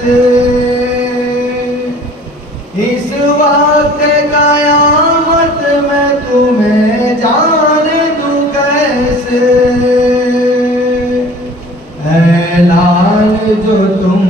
से। इस वक्त कयामत में तुम्हें जाने दूं कैसे। ऐ लाल जो तुम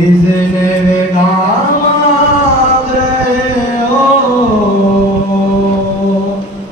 इज़्ने वेगा मांग रहे हो,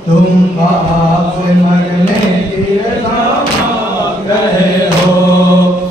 तुम बाप से मरने की रज़ा मांग रहे हो।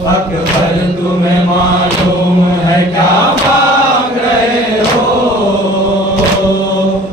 अकबर तुम्हें मालूम है क्या मांग रहे हो,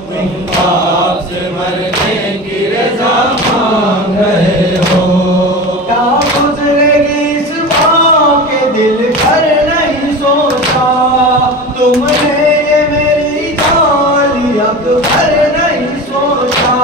तुम बाप से मरने की रज़ा मांग रहे हो। क्या गुजरेगी इस बाप के दिल पर नहीं सोचा, तुमने ये मेरी जाली अकबर नहीं सोचा।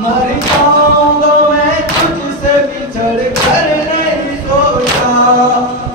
मर जाऊंगा मैं तुझसे बिछड़ कर नहीं सोचा,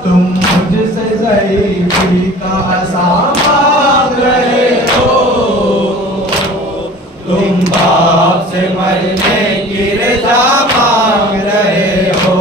तुम मुझसे ज़ईफ़ी का आसा मांग रहे हो, तुम बाप से मरने की रज़ा मांग रहे हो।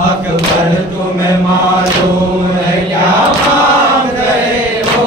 अकबर तुम्हें मालूम है क्या मांग रहे हो,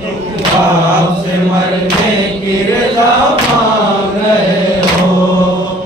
तुम बाप से मरने की रज़ा मांग रहे हो।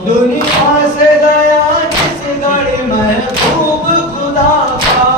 दुनिया से गया जिस घड़ी महबूब खुदा का,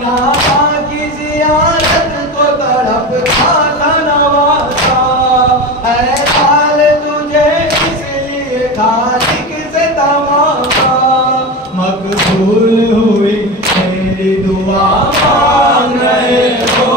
नाबा की ज़ियारत को तड़प खाता नवाज़ा। ऐ लाल तुझे इसलिए खालिक से तवाज़ा, मकबूल हुई मेरी दुआ मांग रहे हो,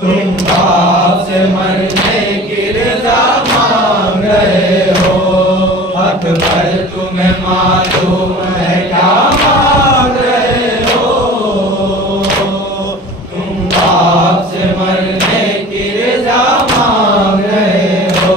तुम बाप से मरने की रज़ा मांग रहे हो। अकबर तुम्हें मालूम है क्या मांग रहे हो, तुम बाप से मरने की रज़ा मांग रहे हो।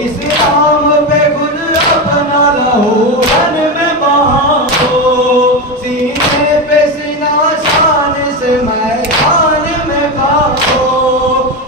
इस्लाम पे खुद अपना लहू बन में बहाओ, सीने पे सीना शान से मैदान में खाओ।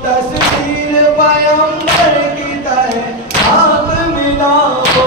तस्वीर पैगंबर की तरह आप मिलाओ,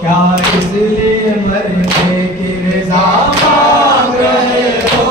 क्या इसलिए मरने की रज़ा मांग रहे हो,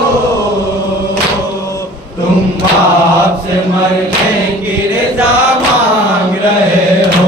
तुम बाप से मरने की रज़ा मांग रहे हो।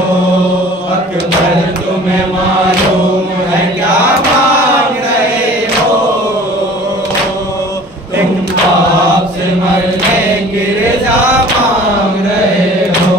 अकबर तुम्हें मालूम है क्या मांग रहे हो, तुम बाप से मरने की रज़ा मांग रहे हो।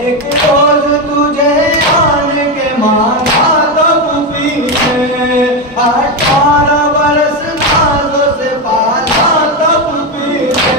एक रोज तुझे आन के मांगा तब पीछे, 18 बरस नाज़ों से पाला तब पीछे।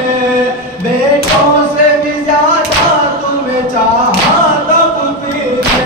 बेटों से भी ज्यादा तुम्हें चाहा तब पीछे।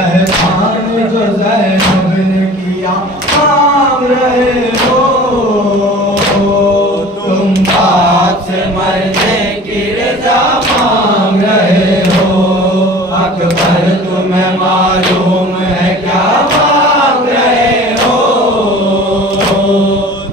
एहसान जो ज़ैनब ने किया मांग रहे हो, तुम बाप से मरने की रज़ा मांग रहे हो। अकबर तुम्हें मालूम है क्या मांग रहे हो,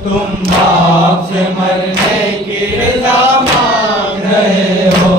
तुम बाप से मरने की रज़ा मांग रहे हो।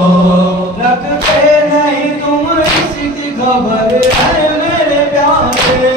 रखते नहीं तुम इसकी खबर है मेरे प्यारे,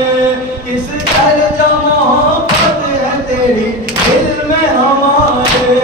किस दर्जा मोहब्बत है तेरी दिल में हमारे।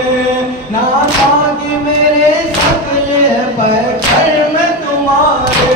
नाता कि मेरे शक्ल है पैकर में तुम्हारे,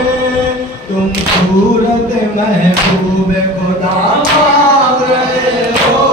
तुम सूरत महबूब खुदा मांग रहे हो,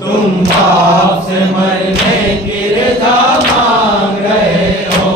तुम बाप से मरने की रज़ा मांग रहे हो।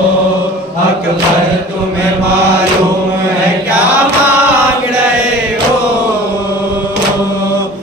अकबर तुम्हें मालूम है क्या मांग रहे हो,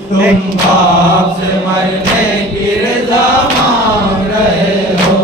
तुम बाप से मरने की रज़ा मांग रहे हो।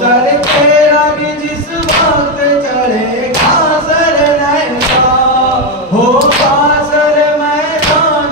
सर तेरा भी जिस वक्त चढ़ेगा सर नैसा, होगा सर मैदान,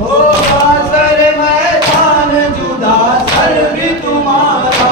होगा सर मैदान जुदा सर भी तुम्हारा।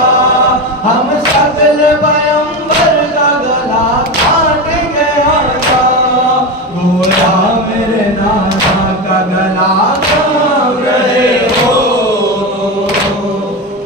हम शक्ल पैगंबर का गला काट गया था, गोया मेरे नाना का गला काट रहे हो,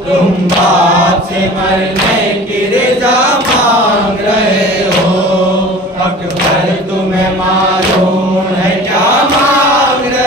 तुम बाप से मरने की रज़ा मांग रहे हो। अकबर तुम्हें मालूम है क्या मांग रहे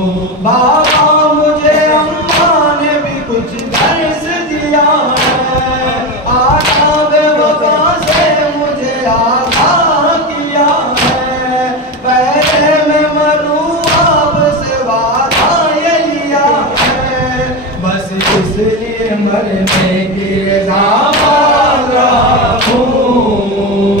से मरने की रज़ा मांग रहा हूँ,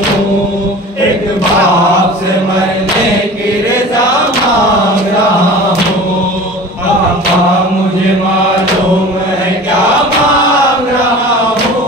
एक बाप से मरने की रज़ा मांग रहा हूँ। पापा मुझे मालूम है क्या मांग रहा हूँ,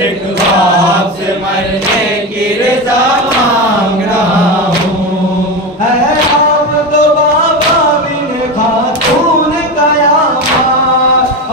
एक बाप से मरने की रज़ा मांग रहा हूँ। है आप तो बाबा बिन खातून कयामा,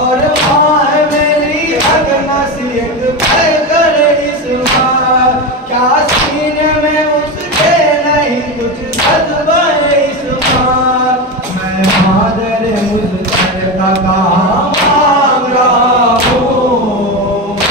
और माँ है मेरी अगनसीयत कर इस माँ, क्या सीने में उसके नहीं कुछ जज्बा इस माँ। मैं मादर मुझतर का कहाँ मांग रहा हूँ,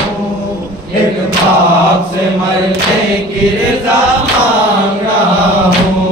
एक बाप से मरने की रज़ा मांग रहा हूँ।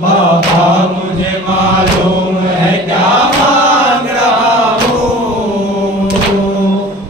बाबा मुझे मालूम है क्या मांग रहा हूँ,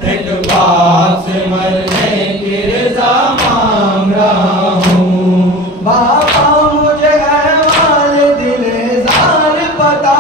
एक बाप से मरने की रज़ा मांग रहा हूँ। बाबा मुझे अहवाल दिले ज़ार पता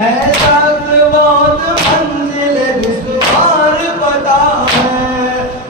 है सख्त बहुत मंजिल दुश्वार पता है,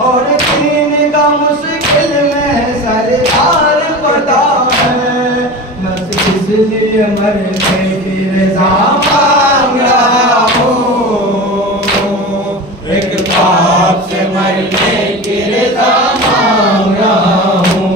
और दीन का मुश्किल में सरदार पता है। बस इसलिए मरने की रज़ा मांग रहा हूँ, एक बाप से मरने की रज़ा मांग रहा हूँ।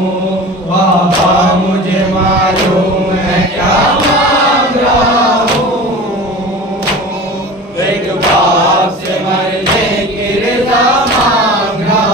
बाबा मुझे मालूम है क्या मांग रहा हूँ, एक बाप से मरने की रज़ा मांग रहा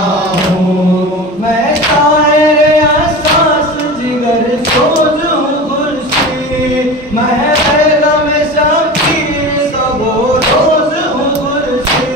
हूँ। मैं शायर एहसास जिगर सोच हूँ कुर्सी, मैं पैगम शकीर सबो रोज हूँ कुर्सी,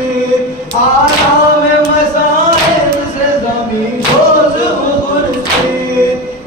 आराम मसाइल से ज़मीन रोज हूँ कुर्सी।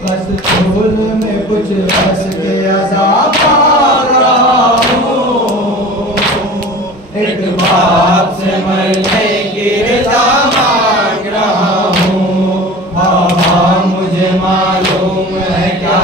बस फूल में कुछ बस के अज़ाब मांग रहा हूँ, एक बाप से मरने की रज़ा मांग रहा हूँ। बाबा मुझे मालूम है क्या